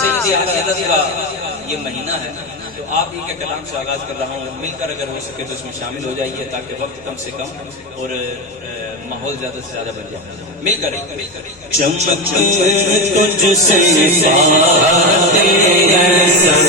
سیدی اعلیٰ حضرت کا یہ مہینہ ہے تو آپ ہی کے کلام سے آغاز کر رہا ہوں، مل کر اگر ہو سکے تو اس میں شامل ہو جائیے تاکہ وقت کم سے کم اور ماحول زیادہ سے زیادہ بن جائے. مل کر چمک تجھ سے پاتے ہیں سر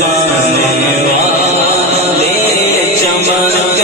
پانے والے، چمک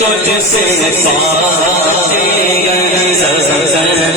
تجھ سے پاتے ہیں سر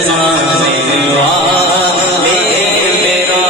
پانے والے، میرا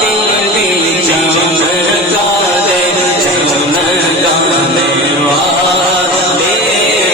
دل بھی چمکا دے چمکانے والے،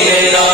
میرا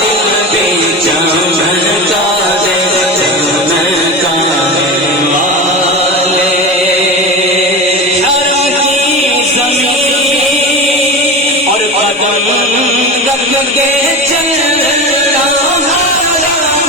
دل بھی چمکا دے چمکانے والے. حرم کی زمین اور قدم رکھ کے چلنا، حرم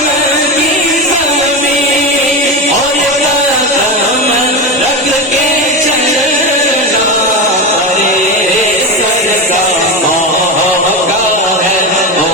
کی زمین اور قدم رکھ کے چلنا، ارے سر کا موقع ہے او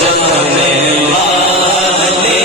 جانے والے،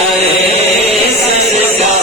ارے سر کا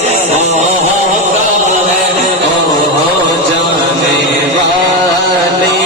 موقع ہے او جانے والے.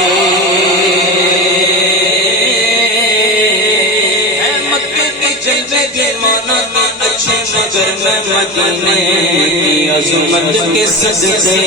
مکے کے جلوے کے مانا میں اچھے مگر میں مدینے کی عظمت کے صدقے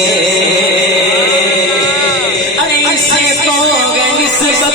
ایسے تو گئی نسبت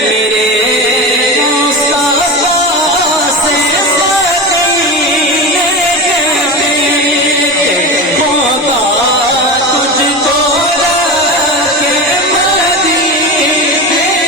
میرے مصطفیٰ سے مدینے کے خدا تجھ کو رکھے مدینے کے،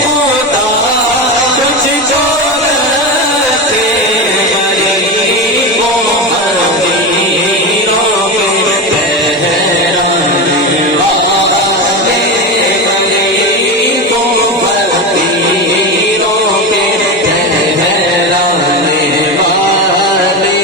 خدا تجھ کو رکھے غریبوں امیروں کے ٹھہرانے والے، غریبوں فقیروں کے ٹھہرانے والے.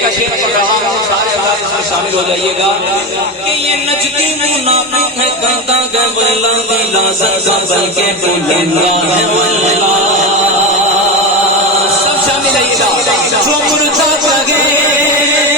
کا شعر پڑھ رہا ہوں، سارے آواز اس میں شامل ہو جائیے گا کہ یہ نجدی منافق ہے، کہتا کہ واللہ بلا سکتا بلکہ بلندہ ہے واللہ. سب شامل ہے جو مردہ کہے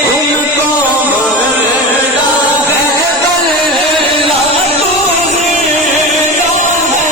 ان کو مردہ ہے واللہ، تو زندہ ہے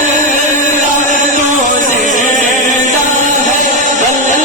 واللہ، تو زندہ ہے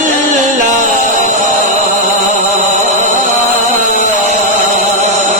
واللہ،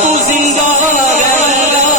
تو زندہ ہے واللہ،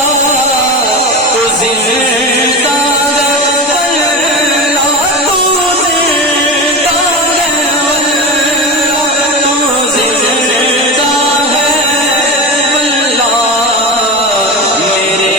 تو زندہ ہے واللہ، تو زندہ ہے واللہ، تو زندہ ہے واللہ. میرے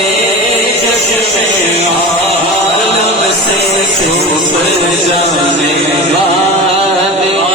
چشم عالم سے چھپ جانے والے،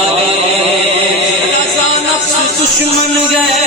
نفس دشمن گئے